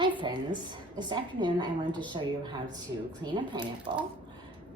Hi friends, this afternoon I wanted to show you how to clean a pineapple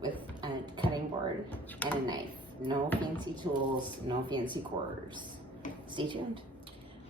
with a cutting board and a knife. No fancy tools, no fancy cores. Stay tuned.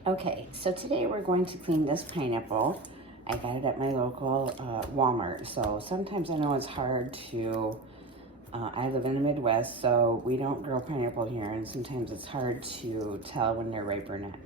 Okay, so today we're going to clean this pineapple. I got it at my local Walmart, so sometimes I know it's hard to, I live in the Midwest, so we don't grow pineapple here, and sometimes it's hard to tell when they're ripe or not.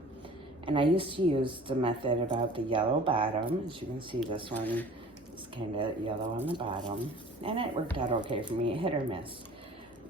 And I used to use the method about the yellow bottom. As you can see, this one is kind of yellow on the bottom. And it worked out okay for me, hit or miss.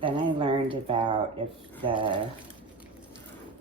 Then I learned about if the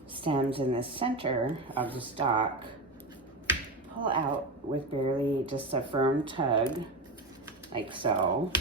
stems in the center of the stalk pull out with barely just a firm tug, like so,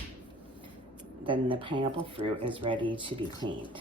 then the pineapple fruit is ready to be cleaned.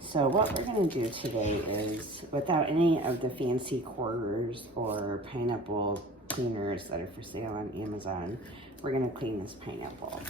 So what we're gonna do today is, without any of the fancy quarters or pineapple cleaners that are for sale on Amazon, we're gonna clean this pineapple.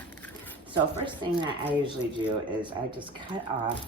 So first thing that I usually do is I just cut off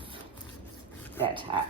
that top.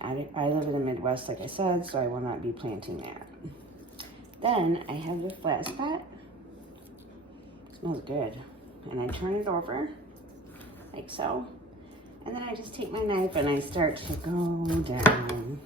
I live in the Midwest, like I said, so I will not be planting that. Then I have the flat spot. It smells good. And I turn it over, like so. And then I just take my knife and I start to go down.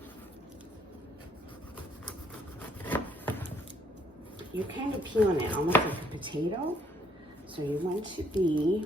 You're kind of peeling it almost like a potato. So you want to be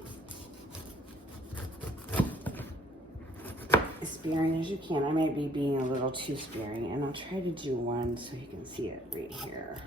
as sparing as you can. I might be being a little too sparing, and I'll try to do one so you can see it right here.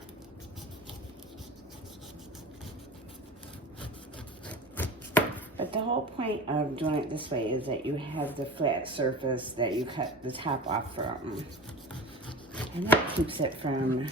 But the whole point of doing it this way is that you have the flat surface that you cut the top off from. And that keeps it from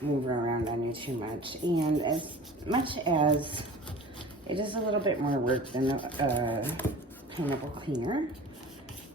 moving around on you too much. And as much as it is a little bit more work than a pineapple cleaner,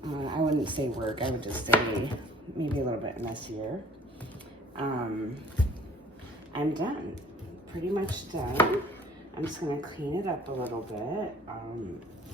I wouldn't say work, I would just say maybe a little bit messier. I'm done, pretty much done. I'm just gonna clean it up a little bit.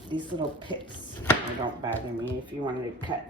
These little pits don't bother me. If you wanted to cut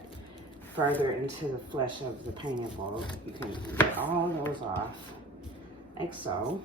farther into the flesh of the pineapple, you can get all those off, like so.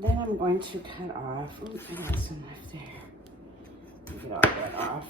Then I'm going to cut off, ooh, I got some left there. Get all that off,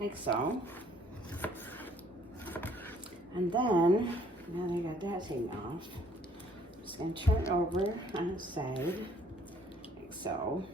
like so. And then, now that I got that taken off, just gonna turn it over on the side, like so.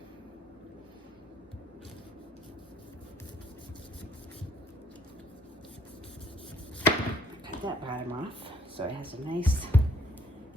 Cut that bottom off so it has a nice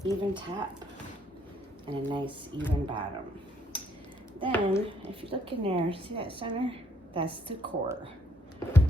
even top and a nice even bottom. Then, if you look in there, see that center? That's the core.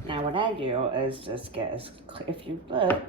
Now what I do is just get, if you look,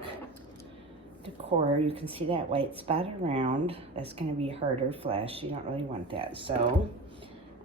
the core, you can see that white spot around. That's going to be harder flesh. You don't really want that. So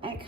I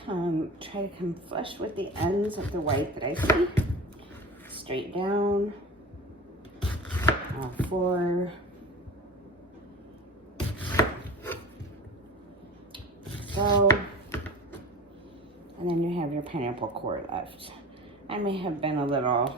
try to come flush with the ends of the white that I see. Straight down. Four. So, and then you have your pineapple core left. I may have been a little,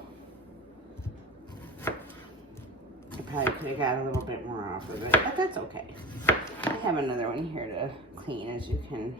I probably could have got a little bit more off of it, but that's okay. I have another one here to clean, as you can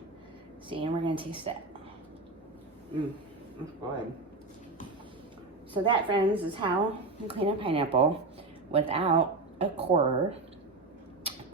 see, and we're gonna taste that. That's good. So that, friends, is how you clean a pineapple without a corer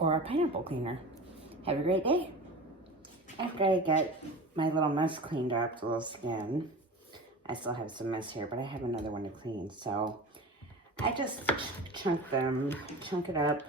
or a pineapple cleaner. Have a great day. After I get my little mess cleaned up, the little skin, I still have some mess here, but I have another one to clean. So I just chunk it up,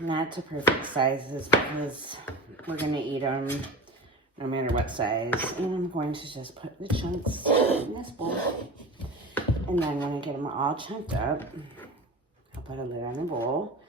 not to perfect sizes, because we're gonna eat them no matter what size. And I'm going to just put the chunks in this bowl. And then when I get them all chunked up, I'll put a lid on the bowl,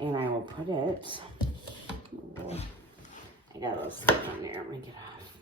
and I will put it, I got a little stuff on there, I'm gonna get off.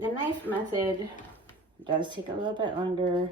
The knife method does take a little bit longer,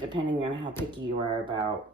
depending on how picky you are about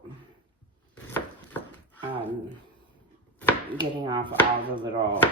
getting off all the little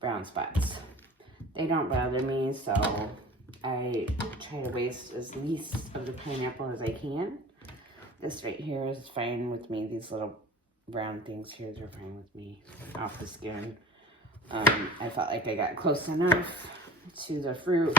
brown spots. They don't bother me, so I try to waste as least of the pineapple as I can. This right here is fine with me. These little brown things here, they're fine with me off the skin. I felt like I got close enough to the fruit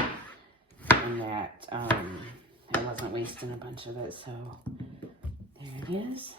and that I wasn't wasting a bunch of it, so there it is.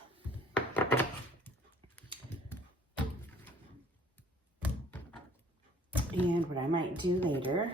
And what I might do later,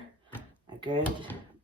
a good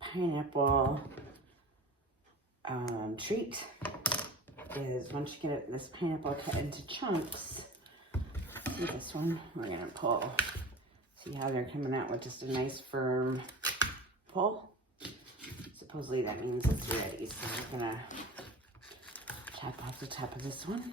pineapple treat is once you get this pineapple cut into chunks, see this one, we're gonna pull. See how they're coming out with just a nice firm pull? Supposedly that means it's ready, so we're gonna chop off the top of this one.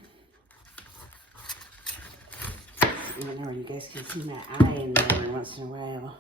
Even though you guys can see my eye in there every once in a while.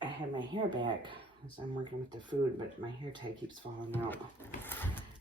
I have my hair back as I'm working with the food, but my hair tie keeps falling out.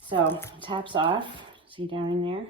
So, tops off. See down in there?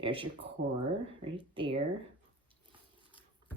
There's your core right there.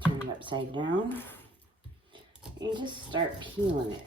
Turn it upside down. And you just start peeling it.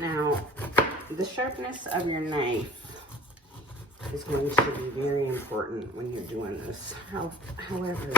Now, the sharpness of your knife is going to be very important when you're doing this. However,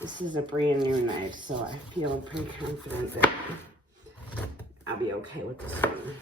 this is a brand new knife, so I feel pretty confident that I'll be okay with this one.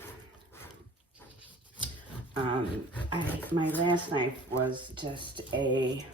My last knife was just a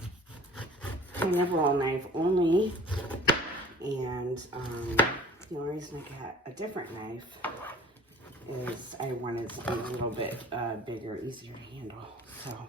pineapple knife only, and the only reason I got a different knife is I wanted something a little bit bigger, easier to handle. So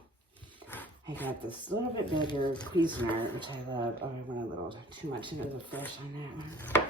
I got this little bit bigger Cuisinart, which I love. Oh, I went a little too much into the flesh on that one.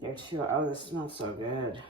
There too. Oh, this smells so good.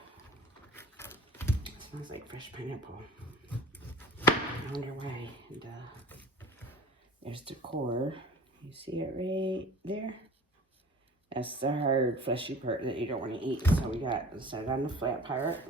It smells like fresh pineapple. I wonder why. And there's the core. You see it right there? That's the hard, fleshy part that you don't want to eat. So we got set on the flat part.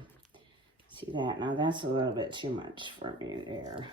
See that? Now that's a little bit too much for me there.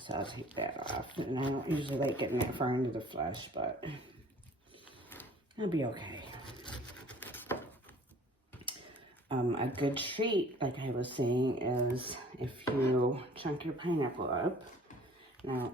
So I'll take that off. And I don't usually like getting that far into the flesh, but it'll be okay. A good treat, like I was saying, is if you chunk your pineapple up. Now,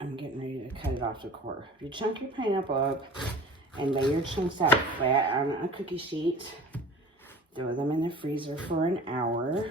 I'm getting ready to cut it off the core. If you chunk your pineapple up and lay your chunks out flat on a cookie sheet, throw them in the freezer for an hour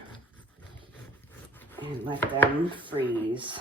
and let them freeze.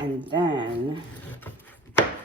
And then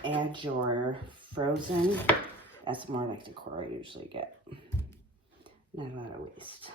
add your frozen, that's more like the core I usually get. Not a lot of waste.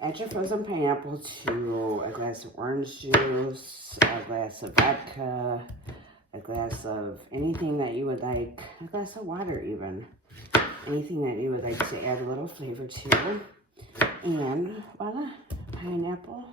Add your frozen pineapple to a glass of orange juice, a glass of vodka, a glass of anything that you would like, a glass of water even. Anything that you would like to add a little flavor to. And voila, pineapple,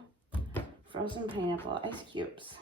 frozen pineapple ice cubes.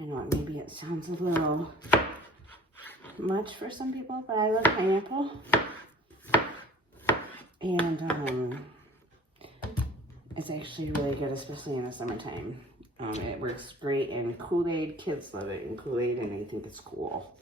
I know maybe it sounds a little much for some people, but I love pineapple. And it's actually really good, especially in the summertime. It works great in Kool-Aid. Kids love it in Kool-Aid, and they think it's cool.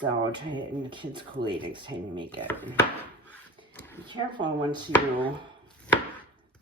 So try it in the kids' Kool-Aid next time you make it. Be careful once you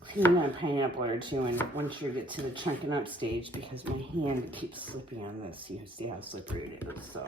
clean a pineapple or two, and once you get to the chunking up stage, because my hand keeps slipping on this. You see how slippery it is. So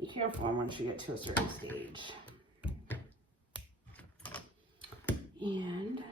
be careful once you get to a certain stage. And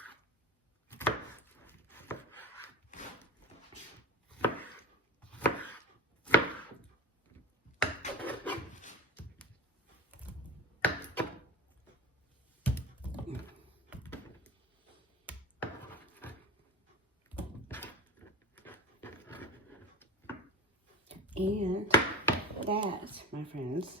that, my friends,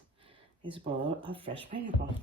is a bowl of fresh pineapple.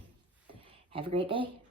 Have a great day.